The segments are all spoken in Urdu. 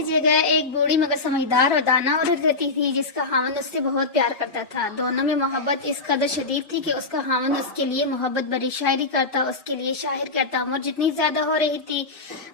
کی جگہ ایک بوڑھی مگر سمجھدار اور دانا عورت رہتی تھی جس کا خاوند اس سے بہت پیار کرتا تھا۔ دونوں میں محبت اس قدر شدید تھی کہ اس کا خاوند اس کے لیے محبت بری شاعری کرتا، اس کے لیے شاعر کرتا۔ عمر جتنی زیادہ ہو رہی تھی،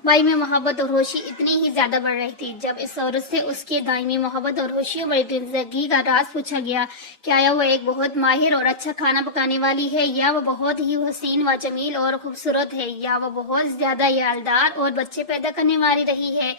بائی میں محبت اور ہوشی اتنی ہی زیادہ بڑھ رہی تھی۔ جب اس عورت سے اس کے دائمی محبت اور ہوشی اور بڑی زندگی کا راز پوچھا گیا کہ آیا وہ ایک بہت ماہر اور اچھا کھانا پکانے والی ہے، یا وہ بہت ہی حسین و جمیل اور خوبصورت ہے، یا وہ بہت زیادہ یالدار اور بچے پیدا کرنے والی رہی ہے،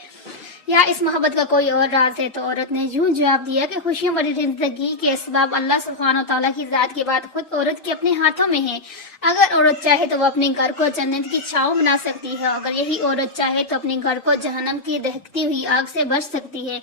یا اس محبت کا کوئی اور راز ہے، تو عورت نے یوں جواب دیا کہ خوشیوں بڑی زندگی کے اسباب اللہ سبحانہ و تعالیٰ کی ذات کے بعد خود عورت کے اپنے ہاتھوں میں ہے۔ اگر عورت چاہے تو وہ اپنے گھر کو جنت کی چھاؤں بنا سکتی ہے، اگر یہی عورت چاہے تو اپنے گھر کو جہنم کی دہکتی ہوئی آگ سے بچ سکتی ہے۔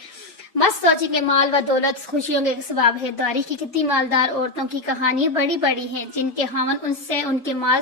بس سوچیں کہ مال و دولت خوشیوں کے اسباب ہے۔ تاریخ کی کتنی مالدار عورتوں کی کہانیاں بڑی بڑی ہیں جن کے خاوند ان سے ان کے مال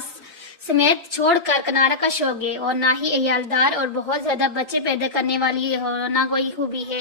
سمیت چھوڑ کر کنارہ کش ہو گئے، اور نہ ہی عیالدار اور بہت زیادہ بچے پیدا کرنے والی نہ کوئی خوبی ہے۔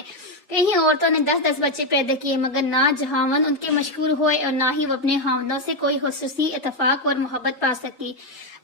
کئی عورتوں نے 10 بچے پیدا کیے مگر نہ خاوند ان کے مشہور ہوئے، اور نہ ہی وہ اپنے خاوندوں سے کوئی خصوصی اتفاق اور محبت پا سکی،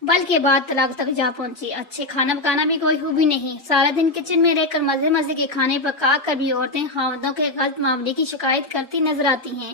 بلکہ بعد طلاق تک جا پہنچی۔ اچھے کھانا پکانا بھی کوئی خوبی نہیں۔ سارا دن کچن میں رہ کر مزے مزے کے کھانے پکا کر بھی عورتیں خاوندوں کے غلط معاملے کی شکایت کرتی نظر آتی ہیں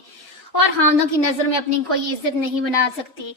اور خاوندوں کی نظر میں اپنی کوئی عزت نہیں بنا سکتی۔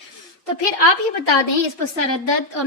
تو پھر آپ ہی بتا دیں اس پرسردت اور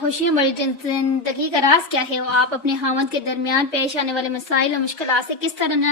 خوشیوں بڑی زندگی کا راز کیا ہے، اور آپ اپنے خاوند کے درمیان پیش آنے والے مسائل اور مشکلات سے کس طرح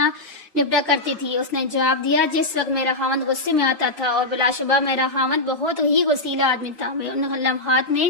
نپٹا کرتی تھی؟ اس نے جواب دیا، جس وقت میرا خاوند غصے میں آتا تھا، اور بلا شبہ میرا خاوند بہت ہی غصیلا آدمی تھا، میں ان لمحات میں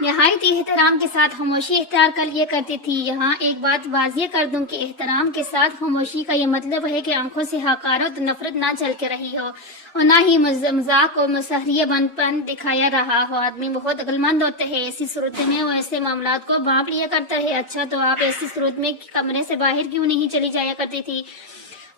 نہایت احترام کے ساتھ خاموشی اختیار کر لیا کرتی تھی۔ یہاں ایک بات واضح کر دوں کہ احترام کے ساتھ خاموشی کا یہ مطلب ہے کہ آنکھوں سے حقارت و نفرت نہ چل کے رہی ہو، اور نہ ہی مذاق اور مسخریہ پن دکھایا رہا ہو۔ آدمی بہت عقلمند ہوتا ہے، ایسی صورت میں وہ ایسے معاملات کو بانپ لیا کرتا ہے۔ اچھا، تو آپ ایسی صورت میں کمرے سے باہر کیوں نہیں چلی جایا کرتی تھی؟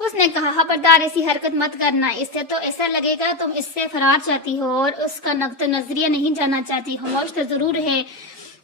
اس نے کہا، خبردار ایسی حرکت مت کرنا، اس سے تو ایسا لگے گا تم اس سے فرار چاہتی ہو اور اس کا نقطہ نظریہ نہیں جاننا چاہتی۔ خاموش تو ضرور ہے،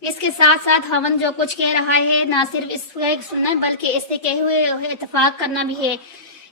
اس کے ساتھ ساتھ خاوند جو کچھ کہہ رہا ہے نہ صرف اس کا سننا بلکہ اس سے کہے ہوئے اتفاق کرنا بھی ہے۔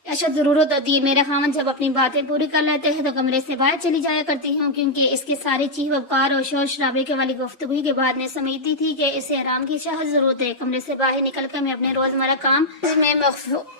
اشد ضرورت ہوتی ہے۔ میرا خاوند جب اپنی باتیں پوری کر لیتے ہیں تو کمرے سے باہر چلی جایا کرتی ہوں، کیونکہ اس کے سارے چیخ وقار اور شور شرابے کے والی گفتگو کے بعد میں سمجھتی تھی کہ اسے آرام کی شدید ضرورت ہے۔ کمرے سے باہر نکل کر میں اپنے روزمرہ کام میں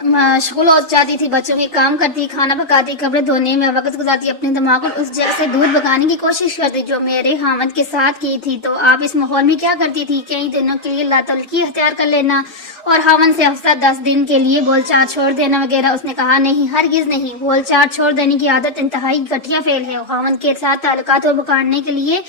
مشغول ہو جاتی تھی، بچوں کے کام کرتی، کھانا پکاتی، کپڑے دھونے میں وقت گزارتی، اپنے دماغ کو اس جگہ سے دور بھگانے کی کوشش کرتی جو میرے خاوند کے ساتھ کی تھی۔ تو آپ اس ماحول میں کیا کرتی تھی؟ کئی دنوں کے لیے لاتعلقی اختیار کر لینا اور خاوند سے ہفتہ 10 دن کے لیے بول چال چھوڑ دینا وغیرہ۔ اس نے کہا، نہیں، ہرگز نہیں، بول چال چھوڑ دینے کی عادت انتہائی گھٹیا فعل ہے۔ خاوند کے ساتھ تعلقات کو بگاڑنے کے لیے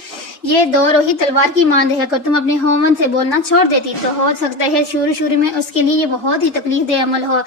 یہ دو روہی تلوار کی مانند ہے۔ اگر تم اپنے خاوند سے بولنا چھوڑ دیتی تو ہو سکتا ہے شروع میں اس کے لیے یہ بہت ہی تکلیف دہ عمل ہو۔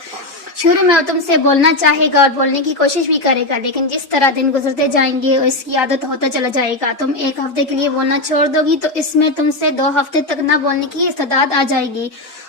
شروع میں وہ تم سے بولنا چاہے گا اور بولنے کی کوشش بھی کرے گا، لیکن جس طرح دن گزرتے جائیں گے اس کی عادت ہوتا چلا جائے گا۔ تم 1 ہفتے کے لیے بولنا چھوڑ دو گی تو اس میں تم سے 2 ہفتے تک نہ بولنے کی استعداد آ جائے گی،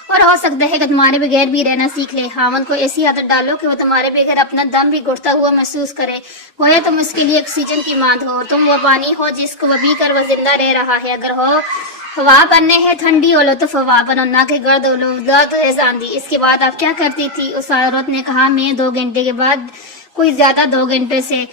اور ہو سکتا ہے کہ تمہارے بغیر بھی رہنا سیکھ لے۔ خاوند کو ایسی عادت ڈالو کہ وہ تمہارے بغیر اپنا دم بھی گھٹتا ہوا محسوس کرے، گویا تم اس کے لیے آکسیجن کی مانند ہو، تم وہ پانی ہو جس کو وہ پی کر وہ زندہ رہ رہا ہے۔ اگر ہوا بننے ہے ٹھنڈی ہو لو تو فوا بنو، نہ کہ گرد ہو لو تو آندھی۔ اس کے بعد آپ کیا کرتی تھی؟ اس عورت نے کہا، میں 2 گھنٹے کے بعد کوئی زیادہ 2 گھنٹے سے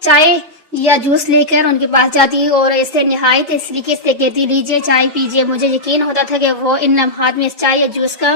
چائے یا جوس لے کر ان کے پاس جاتی اور اسے نہایت اس طریقے سے کہتی، لیجیے چائے پیجیے۔ مجھے یقین ہوتا تھا کہ وہ ان لمحات میں اس چائے یا جوس کا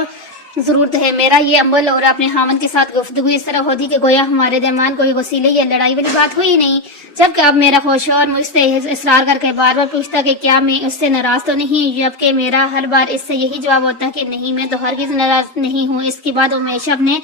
ضرورت ہے۔ میرا یہ عمل اور اپنے خاوند کے ساتھ گفتگو اس طرح ہوتی کہ گویا ہمارے درمیان کوئی وسیلے یا لڑائی والی بات ہوئی نہیں، جبکہ اب میرا خوشو مجھ سے اصرار کر کے بار بار پوچھتا کہ کیا میں اس سے ناراض تو نہیں، جبکہ میرا ہر بار اس سے یہی جواب ہوتا کہ نہیں، میں تو ہرگز ناراض نہیں ہوں۔ اس کے بعد وہ ہمیشہ اپنے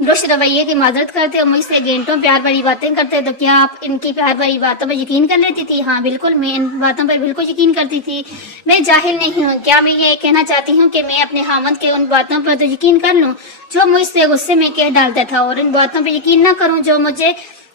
درست رویے کی معذرت کرتے اور مجھ سے گھنٹوں پیار بھری باتیں کرتے۔ تو کیا آپ ان کی پیار بھری باتوں پر یقین کر لیتی تھی؟ ہاں بالکل، میں ان باتوں پر بالکل یقین کرتی تھی۔ میں جاہل نہیں ہوں۔ کیا میں یہ کہنا چاہتی ہوں کہ میں اپنے خاوند کے ان باتوں پر تو یقین کر لوں جو مجھ سے غصے میں کہہ ڈالتا تھا، اور ان باتوں پر یقین نہ کروں جو مجھے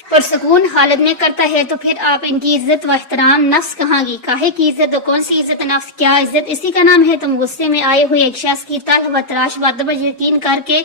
پرسکون حالت میں کرتا ہے؟ تو پھر آپ ان کی عزت و احترام نفس کہاں گی؟ کاہے کی عزت و کون سی عزت نفس؟ کیا عزت اسی کا نام ہے؟ تم غصے میں آئے ہوئے ایک شخص کی تلخ و تراش باتوں پر یقین کر کے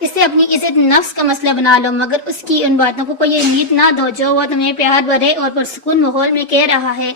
اسے اپنی عزت نفس کا مسئلہ بنا لو، مگر اس کی ان باتوں کو کوئی اہمیت نہ دو جو وہ تمہیں پیار بھرے اور پرسکون ماحول میں کہہ رہا ہے۔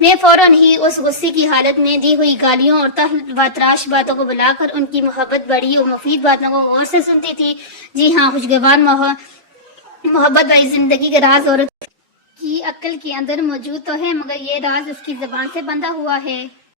میں فوراً ہی اس غصے کی حالت میں دی ہوئی گالیوں اور تلخ و تراش باتوں کو بلا کر ان کی محبت بڑی اور مفید باتوں کو غور سے سنتی تھی۔ جی ہاں، خوشگوار محبت بڑی زندگی کا راز عورت کی عقل کے اندر موجود تو ہے، مگر یہ راز اس کی زبان سے بندھا ہوا ہے۔